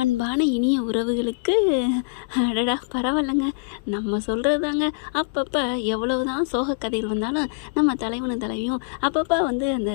அன்பான இனிய உறவுகளுக்கு அடடா பரவாயில்லைங்க. நம்ம சொல்கிறது தாங்க. அப்பப்போ எவ்வளவுதான் சோக கதைகள் வந்தாலும் நம்ம தலைவனும் தலைவியும் அப்பப்போ அந்த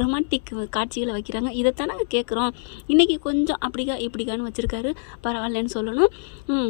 ரொமான்டிக் காட்சிகளை வைக்கிறாங்க. இதைத்தானங்க கேட்குறோம். இன்றைக்கி கொஞ்சம் அப்படிக்கா இப்படிக்கான்னு வச்சுருக்காரு. பரவாயில்லன்னு சொல்லணும்.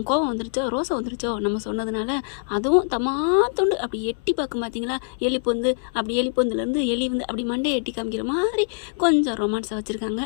கோவம் வந்துருச்சோ, ரோசம் வந்துருச்சோ நம்ம சொன்னதுனால. அதுவும் தமாத்துண்டு அப்படி எட்டி பார்க்கும் பார்த்தீங்களா, எலி பொந்து. அப்படி எலி பொந்துலேருந்து எலி அப்படி மண்டையை எட்டி காமிக்கிற மாதிரி கொஞ்சம் ரொமான்ஸாக வச்சுருக்காங்க.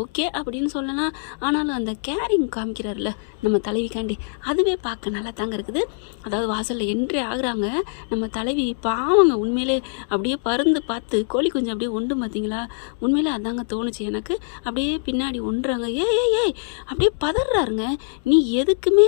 ஓகே அப்படின்னு சொல்லலாம். ஆனால் அந்த கேரிங் காமிக்கிறார்ல நம்ம தலைவிக்காண்டி, அதுவே பார்க்க நல்லா தாங்க இருக்குது. அதாவது வாசலில் என்ட்ரி ஆகுறாங்க நம்ம தலைவி. பாவங்க உண்மையிலே அப்படியே பருந்து பார்த்து கோழி குஞ்சு அப்படியே ஒன்று பார்த்தீங்களா, உண்மையிலே அதாங்க தோணுச்சு எனக்கு. அப்படியே பின்னாடி ஒன்றாங்க. ஏய் அப்படியே பதறாருங்க. நீ எதுக்குமே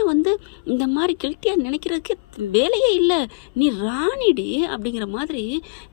இந்த மாதிரி கில்ட்டியாக நினைக்கிறதுக்கு வேலையே இல்லை, நீ ராணிடி அப்படிங்கிற மாதிரி.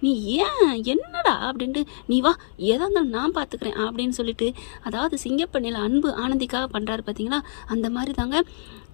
நீ ஏன் என்னடா அப்படின்ட்டு, நீ வா எதா இருந்தாலும் நான் பார்த்துக்கிறேன் அப்படின்னு சொல்லிட்டு, அதாவது சிங்கப்பண்ணில் அன்பு ஆனந்திக்காக பண்ணுறாரு பார்த்தீங்களா, அந்த மாதிரி தாங்க.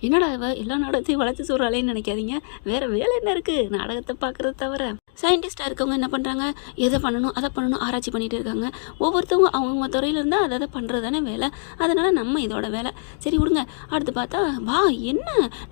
என்னடா இவ எல்லா நாடகத்தையும் வளர்த்து சொல்கிறாளேன்னு நினைக்காதீங்க. வேறு வேலை என்ன இருக்குது நாடகத்தை பார்க்குறத தவிர. சயின்டிஸ்டாக இருக்கவங்க என்ன பண்ணுறாங்க, எதை பண்ணணும் அதை பண்ணணும் ஆராய்ச்சி பண்ணிகிட்டு இருக்காங்க. ஒவ்வொருத்தவங்க அவங்கவுங்க துறையில் இருந்தால் அதை பண்ணுறது தானே வேலை. அதனால் நம்ம இதோட வேலை. சரி விடுங்க. அடுத்து பார்த்தா வா என்ன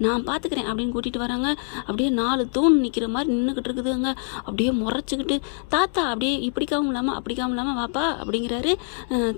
நான் பார்த்துக்கிறேன் அப்படின்னு கூட்டிகிட்டு வராங்க. அப்படியே 4 தூண் நிற்கிற மாதிரி நின்றுக்கிட்டு இருக்குதுங்க. அப்படியே முறைச்சிக்கிட்டு, தாத்தா அப்படியே இப்படிக்காவும் இல்லாமல் அப்படிக்காவும் இல்லாமல் வாப்பா அப்படிங்கிறாரு.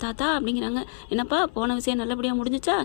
தாத்தா அப்படிங்கிறாங்க. என்னப்பா போன விஷயம் நல்லபடியாக முடிஞ்சிச்சா?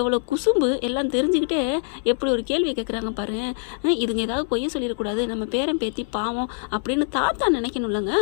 எவ்வளோ குசும்பு எல்லாம் தெரிஞ்சுக்கிட்டே எப்படி ஒரு கேள்வி கேட்குறாங்க பாரு. இதுங்க ஏதாவது பொய்ய சொல்லிடக்கூடாது, நம்ம பேரன் பேத்தி பாவம் அப்படின்னு தாத்தா நினைக்கணும்லங்க.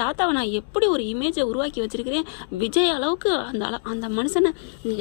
தாத்தாவை நான் எப்படி ஒரு இமேஜை உருவாக்கி வச்சிருக்கிறேன். விஜய் அளவுக்கு அந்த மனுஷனை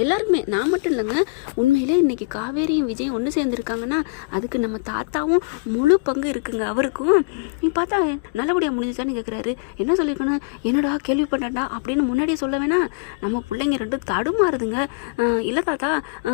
எல்லாருக்குமே, நான் மட்டும் இல்லைங்க, உண்மையிலே இன்னைக்கு காவேரியும் விஜயும் ஒன்று சேர்ந்துருக்காங்கன்னா அதுக்கு நம்ம தாத்தாவும் முழு பங்கு இருக்குங்க. அவருக்கும் நீ பார்த்தா நல்லபடியாக முடிஞ்சிச்சான்னு கேட்குறாரு. என்ன சொல்லியிருக்கணும், என்னடா கேள்விப்பட்டா அப்படின்னு முன்னாடியே சொல்ல வேணா. நம்ம பிள்ளைங்க 2 தடுமாறுதுங்க. இல்லை தாத்தா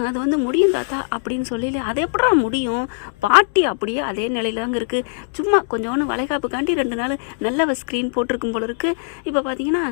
அது முடியும் தாத்தா அப்படின்னு சொல்லல. அது எப்படா முடியும்? பாட்டி அப்படியே அதே நிலையில தாங்க இருக்குது. சும்மா கொஞ்சோன்னு வளைகாப்புக்காண்டி 2 நாள் நல்ல ஸ்க்ரீன் போட்டிருக்கும் போல இருக்குது. இப்போ பார்த்தீங்கன்னா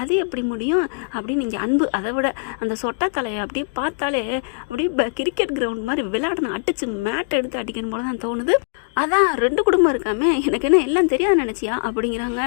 அது எப்படி முடியும் அப்படின்னு இங்கே அன்பு. அதை விட அந்த சொட்டா தலையை அப்படியே பார்த்தாலே அப்படியே கிரிக்கெட் கிரவுண்ட் மாதிரி விளையாடணும், அடிச்சு மேட்டை எடுத்து அடிக்கணும் போல தான் தோணுது. அதான் 2 குடும்பம் இருக்காமே, எனக்கு என்ன எல்லாம் தெரியாது நினச்சியா அப்படிங்கிறாங்க.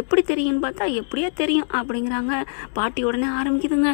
எப்படி தெரியும்னு பார்த்தா எப்படியா தெரியும் அப்படிங்கிறாங்க. பாட்டி உடனே ஆரம்பிக்குதுங்க.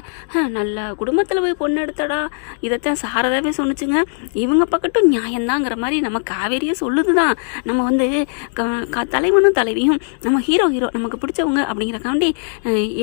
நல்ல குடும்பத்தில் போய் பொண்ணு எடுத்தடா, இதைத்தான் சாரதாவே சொன்னிச்சுங்க. இவங்க பக்கட்டும் நியாயம்தாங்கிற மாதிரி நம்ம காவேரியே சொல்லுது தான். நம்ம தலைவனும் தலைவியும் நம்ம ஹீரோ நமக்கு பிடிச்சவங்க அப்படிங்கிறக்காண்டி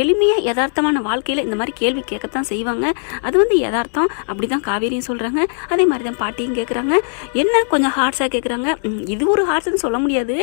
எளிமையாக யதார்த்தமான வாழ்க்கையில் இந்த மாதிரி கேள்வி கேட்கத்தான் செய்வாங்க. அது யதார்த்தம் அப்படி தான் காவேரியும் சொல்கிறாங்க. அதே மாதிரி தான் பாட்டியும் கேட்குறாங்க. என்ன கொஞ்சம் ஹார்ட்ஸாக கேட்குறாங்க. இது ஒரு ஹார்ட்ஸ்ன்னு சொல்ல முடியாது.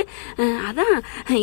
அதான்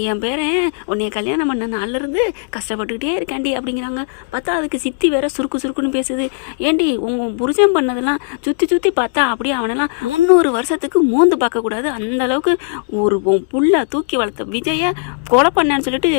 என் பேரன் உன்னைய கல்யாணம் பண்ண நாள்லேருந்து கஷ்டப்பட்டுக்கிட்டே இருக்காண்டி அப்படிங்கிறாங்க. பார்த்தா அதுக்கு சித்தி வேற சுருக்குன்னு பேசுது. ஏண்டி உங்கள் புருஷன் பண்ணதெல்லாம் சுற்றி பார்த்தா அப்படியே அவனெல்லாம் 300 வருஷத்துக்கு மூந்து பார்க்கக்கூடாது, அந்த அளவுக்கு ஒரு புள்ள தூக்கி வளர்த்த விஜயை கொலை பண்ணான்னு சொல்லிட்டு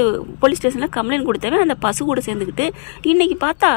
போலீஸ் ஸ்டேஷனில் கம்ப்ளைண்ட் கொடுத்தவன் அந்த பசு கூட சேர்ந்துக்கிட்டு இன்னைக்கு பார்த்தா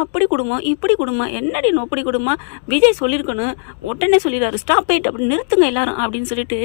அப்படி குடும்பம் இப்படி குடும்பம், என்னடி நோப்படி குடும்பம். விஜய் சொல்லியிருக்கணும், உடனே சொல்லிடுறாரு ஸ்டாப் இட் அப்படி நிறுத்துங்க எல்லாரும் அப்படின்னு சொல்லிட்டு.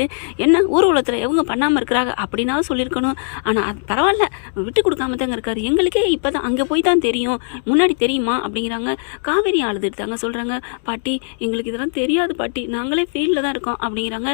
என்ன ஊர்வலத்தில் எவங்க பண்ணாமல் இருக்கிறாங்க அப்படின்னாலும் சொல்லியிருக்கணும். ஆனால் அது பரவாயில்ல, விட்டு கொடுக்காம தாங்க இருக்காரு. எங்களுக்கே இப்போ தான் அங்கே போய் தான் தெரியும், முன்னாடி தெரியுமா அப்படிங்கிறாங்க. காவேரி அழுதுட்டு தாங்க சொல்கிறாங்க. பாட்டி எங்களுக்கு இதெல்லாம் தெரியாது பாட்டி, நாங்களே ஃபீல்டில் தான் இருக்கோம் அப்படிங்கிறாங்க.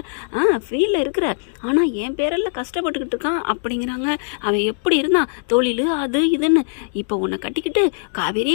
ஃபீல்டில் இருக்கிற ஆனால் என் பேரெல்லாம் கஷ்டப்பட்டுக்கிட்டு இருக்கான் அப்படிங்கிறாங்க. அவன் எப்படி இருந்தான், தொழில் அது இதுன்னு, இப்போ உன்னை கட்டிக்கிட்டு காவேரி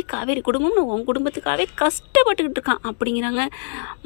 குடும்பம்னு உன் குடும்பத்துக்காகவே கஷ்டப்பட்டுக்கிட்டு இருக்கான் அப்படிங்கிறாங்க.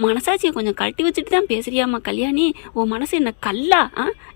மனசாட்சியை கொஞ்சம் கழட்டி வச்சுட்டு தான் பேசுறியாம்மா கல்யாணி, உன் மனசு என்ன கல்லா?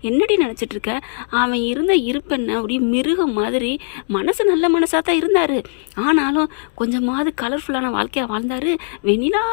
என்னடி நினச்சிட்டு இருக்க? அவன் இருந்த இருப்பென்ன அப்படியே மிருகம் மாதிரி. மனசு நல்ல மனசாக தான் இருந்தார், ஆனாலும் கொஞ்சமாவது கலர்ஃபுல்லான வாழ்க்கையாக வாழ்ந்தார். வெண்ணிலா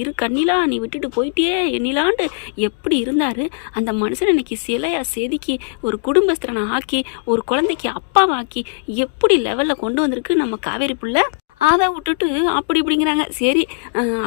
இரு கண்ணிலா நீ விட்டுட்டு போயிட்டே எண்ணிலாண்டு எப்படி இருந்தார் அந்த மனுஷன். இன்னைக்கு சிலையா செதுக்கி ஒரு குடும்பஸ்தரனை ஆக்கி ஒரு குழந்தைக்கு அப்பாவாக்கி எப்படி லெவலில் கொண்டு வந்திருக்கு நம்ம காவேரி புள்ள. அதை விட்டுட்டு அப்படி இப்படிங்கிறாங்க. சரி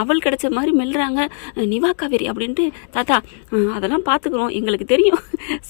அவள் கிடைச்ச மாதிரி மெல்றாங்க. நிவா காவேரி அப்படின்ட்டு. தாத்தா அதெல்லாம் பார்த்துக்குறோம், எங்களுக்கு தெரியும்,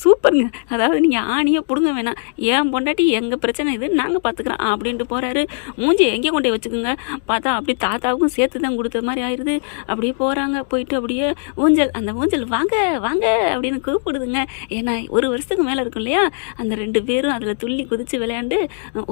சூப்பருங்க. அதாவது நீங்கள் ஆணியை பிடுங்க வேணாம், ஏன் பொண்டாட்டி எங்கள் பிரச்சனை இது நாங்கள் பார்த்துக்குறோம் அப்படின்ட்டு போகிறாரு. மூஞ்சி எங்கே கொண்டே வச்சுக்கோங்க. பார்த்தா அப்படி தாத்தாவுக்கும் சேர்த்து தான் கொடுத்த மாதிரி ஆயிடுது. அப்படியே போகிறாங்க. போயிட்டு அப்படியே ஊஞ்சல், அந்த ஊஞ்சல் வாங்க வாங்க அப்படின்னு கூப்பிடுதுங்க. ஏன்னா 1 வருஷத்துக்கு மேலே இருக்கும் இல்லையா, அந்த 2 பேரும் அதில் துள்ளி குதித்து விளையாண்டு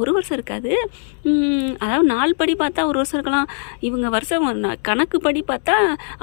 1 வருஷம் இருக்காது, அதாவது 4 நாள் படி பார்த்தா ஒரு வருஷம் இருக்கலாம், இவங்க வருஷம் கணக்கு படி பார்த்தா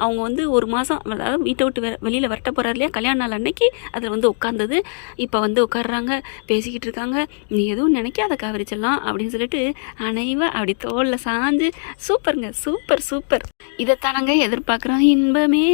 அவங்க வந்து ஒரு மாதம், அதாவது வீட்டை விட்டு வெளியில் வரட்ட போகிறாரு இல்லையா, கல்யாண நாள் அன்னைக்கு அதில் வந்து உட்காந்தது. இப்போ வந்து உட்காடுறாங்க, பேசிக்கிட்டு இருக்காங்க. நீ எதுவும் நினைக்காத காவேரி செல்லம் அப்படின்னு சொல்லிட்டு அனைவா அப்படி தோளில் சாஞ்சு சூப்பருங்க, சூப்பர் சூப்பர். இதைத்தானங்க எதிர்பார்க்குறோம். இன்பமே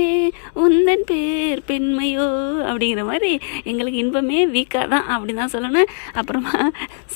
உந்தன் பேர் பெண்மையோ அப்படிங்கிற மாதிரி எங்களுக்கு இன்பமே வீக்காக தான் அப்படி தான் சொல்லணும். அப்புறமா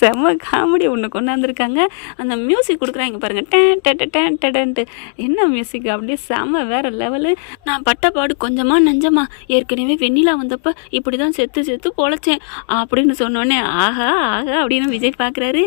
செம்ம காமெடி ஒன்று கொண்டாந்துருக்காங்க. அந்த மியூசிக் கொடுக்குறாங்க பாருங்கள், டேன் டே டேன் டேன்ட்டு. என்ன மியூசிக் அப்படியே செம்ம வேறு லெவலு. நான் பட்டப்பாடு கொஞ்சமாக நஞ்சமா, ஏற்கனவே வெண்ணிலா வந்தப்போ இப்படி தான் செத்து செத்து பொழைச்சேன் அப்படின்னு சொன்னோன்னே ஆஹா ஆஹா அப்படின்னு விஜய் பார்க்குறாரு.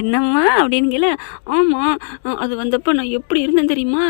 என்னம்மா அப்படின்னுங்கள. ஆமாம், அது வந்தப்போ நான் எப்படி இருந்தேன் தெரியுமா,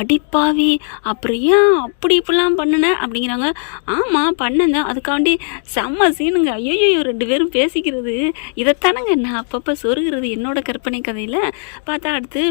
அடிப்பாவி, அப்புறம் ஏன் அப்படி இப்படிலாம் பண்ணினேன் அப்படிங்கிறாங்க. ஆமாம் பண்ணேன், அதுக்காண்டி செம்ம சீனுங்க. ஐயோ 2 பேரும் பேசிக்கிறது இதைத்தானங்க நான் அப்பப்போ சொருகிறது என்னோட கற்பனை கதையில். பார்த்தா அடுத்து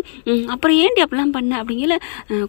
அப்புறம் ஏன்டி அப்படிலாம் பண்ண அப்படிங்கல.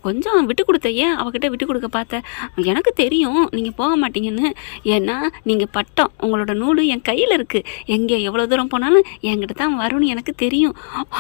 கொஞ்சம் விட்டு கொடுத்த, ஏன் அவகிட்ட விட்டு கொடுக்க பார்த்தேன், எனக்கு தெரியும் நீங்கள் போக மாட்டீங்கன்னு. ஏன்னா நீங்கள் பட்டம், உங்களோட நூல் என் கையில் இருக்குது, எங்கே எவ்வளோ தூரம் போனாலும் என்கிட்ட தான் வரும்னு எனக்கு தெரியும்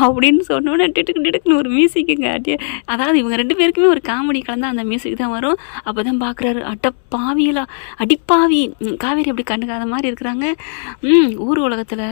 அப்படின்னு சொன்னோன்னே டிட்டுக்குன்னு ஒரு மியூசிக்குங்க. அதாவது இவங்க 2 பேருக்குமே ஒரு காமெடி கலந்தா அந்த மியூசிக் தான் வரும். அப்போ தான் பார்க்குறாரு, அட்டப்பாவியலா அடிப்பாவி, காவேரி அப்படி கண்டுக்காத மாதிரி இருக்கிறாங்க. ஊர் உலகத்தில்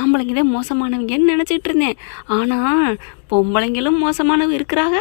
ஆம்பளைங்க தான் மோசமானவங்கன்னு நினச்சிட்டு இருந்தேன், ஆனால் பொம்பளைங்களும் மோசமானவங்க இருக்கிறாங்க,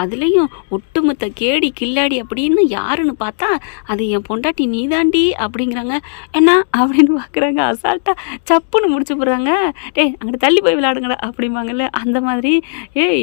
அதுலேயும் ஒட்டுமொத்த கேடி கில்லாடி அப்படின்னு யாருன்னு பார்த்தா அது என் பொண்டாட்டி நீதாண்டி அப்படிங்கிறாங்க. என்ன அப்படின்னு பார்க்குறாங்க, அசால்ட்டாக சப்புன்னு முடிச்சு போடுறாங்க. டேய் அங்கிட்ட தள்ளி போய் விளையாடுங்கடா அப்படிம்பாங்கல்ல, அந்த மாதிரி.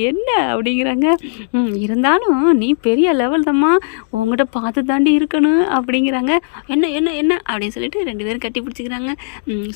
என்ன அப்படிங்கிறாங்க. இருந்தாலும் நீ பெரிய லெவல் தாம்மா, உங்கள்கிட்ட பார்த்து தாண்டி இருக்கணும் அப்படிங்கிறாங்க. என்ன என்ன என்ன அப்படின்னு சொல்லிட்டு 2 பேரும் கட்டி பிடிச்சிக்கிறாங்க.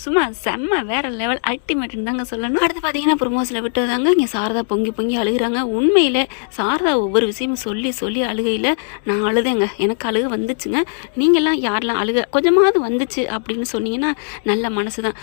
சும்மா செம்ம வேறு லெவல், அல்டிமேட்னு தாங்க சொல்லணும். அடுத்து பார்த்தீங்கன்னா ப்ரொமோஸில் விட்டு வந்தாங்க. இங்கே சாரதா பொங்கி பொங்கி அழுகிறாங்க. உண்மையில் சாரதா ஒவ்வொரு விஷயமும் சொல்லி சொல்லி அழுகையில் நான் அழுதேங்க, எனக்கு அழுக வந்துச்சுங்க. நீங்கள்லாம் யாரெல்லாம் அழுக கொஞ்சமாவது வந்துச்சு அப்படின்னு சொன்னீங்கன்னா நல்ல மனசு தான்.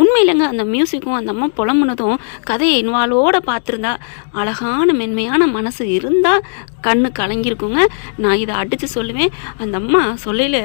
உண்மையிலங்க அந்த மியூசிக்கும் அந்த அம்மா புலம்புனதும் கதையை இன்வால்வோடு பார்த்துருந்தா, அழகான மென்மையான மனசு இருந்தால் கண்ணு கலங்கியிருக்குங்க. நான் இதை அடித்து சொல்லுவேன். அந்த அம்மா சொல்லையில்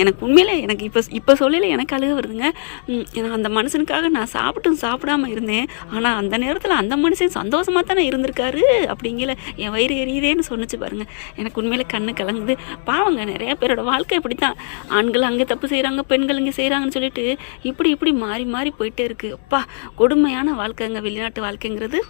எனக்கு உண்மையிலே எனக்கு இப்போ சொல்லையில் எனக்கு அழுக வருதுங்க. அந்த மனுஷனுக்காக நான் சாப்பிடாமல் இருந்தேன், ஆனால் அந்த நேரத்தில் அந்த மனுஷன் சந்தோஷமாக தானே இருந்திருக்காரு அப்படிங்கிற என் வயிறு எரியுதேன்னு சொன்னிச்சு பாருங்க. எனக்கு உண்மையிலே கண்ணு கலங்குது. பாவங்க, நிறைய பேரோட வாழ்க்கை இப்படி தான். ஆண்கள் அங்கே தப்பு செய்கிறாங்க, பெண்கள் இங்கே செய்கிறாங்கன்னு சொல்லிட்டு இப்படி மாறி மாறி போயிட்டே இருக்குது. அப்பா, கொடுமையான வாழ்க்கைங்க வெளிநாட்டு வாழ்க்கைங்கிறது.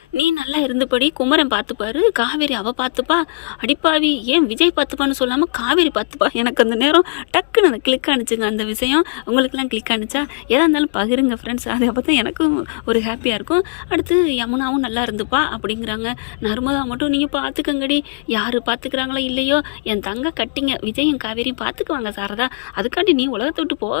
நீ நல்லா இருந்தபடி குமரன் பார்த்துப்பாரு, காவேரி அவள் பார்த்துப்பா, அடிப்பாவி ஏன் விஜய் பார்த்துப்பான்னு சொல்லாமல் காவேரி பார்த்துப்பா. எனக்கு அந்த நேரம் டக்குன்னு அந்த கிளிக் ஆனிச்சுங்க அந்த விஷயம். உங்களுக்கெல்லாம் கிளிக் ஆனிச்சா? எதாக இருந்தாலும் பகிருங்க ஃப்ரெண்ட்ஸ், அதை அப்போ தான் எனக்கும் ஒரு ஹாப்பியாக இருக்கும். அடுத்து யமுனாவும் நல்லா இருந்துப்பா அப்படிங்கிறாங்க. நர்மதா மட்டும் நீங்கள் பார்த்துக்கங்கடி, யார் பார்த்துக்கிறாங்களோ இல்லையோ என் தங்க கட்டிங்க விஜயும் காவேரியும் பார்த்துக்குவாங்க சாரதா, அதுக்காண்டி நீ உலகத்தை விட்டு போக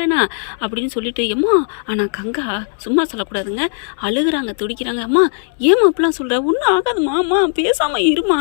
வேணாம் அப்படின்னு சொல்லிட்டு. எம்மா ஆனால் கங்கா சும்மா சொல்லக்கூடாதுங்க, அழுகுறாங்க, துடிக்கிறாங்க. அம்மா ஏமா அப்படிலாம் சொல்கிற, ஒன்றும் ஆகாதுமா, அம்மா பேசாமல் இருமா.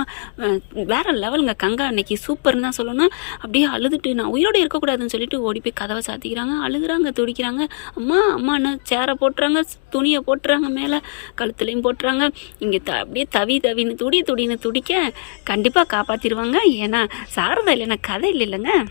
வேறு லெவலுங்க கங்கா அன்னைக்கு சூப்பர்னு தான் சொல்லணும். அப்படியே அழுதுட்டு நான் உயிரோடு இருக்கக்கூடாதுன்னு சொல்லிட்டு ஓடி போய் கதவை சாத்திக்கிறாங்க. அழுகுறாங்க, துடிக்கிறாங்க. அம்மா அம்மான்னு சேரை போட்டுறாங்க, துணியை போட்டுறாங்க, மேலே கழுத்துலையும் போட்டுறாங்க. இங்கே அப்படியே தவின்னு துடின்னு துடிக்க கண்டிப்பாக காப்பாற்றிடுவாங்க. ஏன்னா சாரதா இல்லைன்னா கதை இல்லைங்க.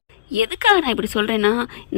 எதுக்காக நான் இப்படி சொல்கிறேன்னா,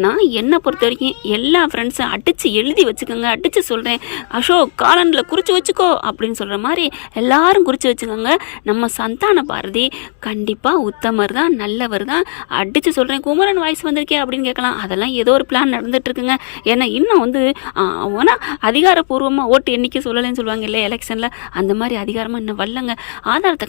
நான் என்னை பொறுத்த வரைக்கும் எல்லா ஃப்ரெண்ட்ஸும் அடித்து எழுதி வச்சுக்கோங்க, அடித்து சொல்கிறேன். அசோக் காலண்டில் குறித்து வச்சுக்கோ அப்படின்னு சொல்கிற மாதிரி எல்லாரும் குறித்து வச்சுக்கோங்க. நம்ம சந்தான பாரதி கண்டிப்பாக உத்தமர் தான், நல்லவர் தான். அடித்து சொல்கிறேன். குமரன் வாய்ஸ் வந்திருக்கே அப்படின்னு கேட்கலாம், அதெல்லாம் ஏதோ ஒரு பிளான் நடந்துகிட்ருக்குங்க. ஏன்னா இன்னும் வந்து ஆனால் அதிகாரப்பூர்வமாக ஓட்டு எண்ணிக்கை சொல்லலைன்னு சொல்லுவாங்க இல்லை எலெக்ஷனில், அந்த மாதிரி அதிகாரமாக இன்னும் வரலங்க. ஆதாரத்தை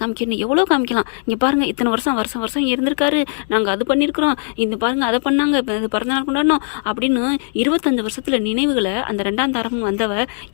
காமிக்கணும், எவ்வளோ காமிக்கலாம். இங்கே பாருங்கள், இத்தனை வருஷம் இருந்திருக்காரு, நாங்கள் அது பண்ணியிருக்கிறோம், இந்த பாருங்கள் அதை பண்ணாங்க, இது பிறந்தநாள் கொண்டாடணும் அப்படின்னு 25 வருஷத்தில் நினைவுகளை அந்த 2ஆம் தரம் வந்தவ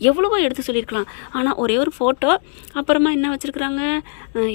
எவ்வளவோ எடுத்து சொல்லியிருக்கலாம். ஆனால் ஒரே ஒரு ஃபோட்டோ, அப்புறமா என்ன வச்சுருக்குறாங்க,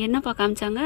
என்னப்பா காமிச்சாங்க,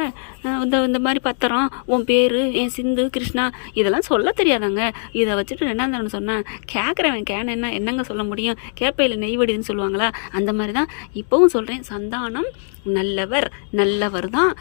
இந்த மாதிரி பத்திரம், உன் பேர், என் சிந்து கிருஷ்ணா, இதெல்லாம் சொல்ல தெரியாதாங்க. இதை வச்சுட்டு 2ஆம் தரம் சொன்னேன், கேட்குறவன் என்னங்க சொல்ல முடியும், கேப்பையில் நெய் வடிதுன்னு சொல்லுவாங்களா, அந்த மாதிரி தான் இப்போவும் சொல்கிறேன். சந்தானம் நல்லவர் தான்.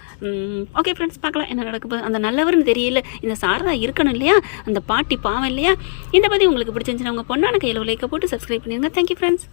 ஓகே ஃப்ரெண்ட்ஸ், பார்க்கலாம் என்ன நடக்க போகுது. அந்த நல்லவர்னு தெரியல, இந்த சாரதா இருக்கணும் இல்லையா, அந்த பாட்டி பாவம் இல்லையா. இந்த பற்றி உங்களுக்கு பிடிச்சிருந்துச்சுன்னா உங்கள் பொண்ணான கையில் லைக்கை போட்டு சப்ஸ்கிரைப் பண்ணிடுங்க. Thank you friends.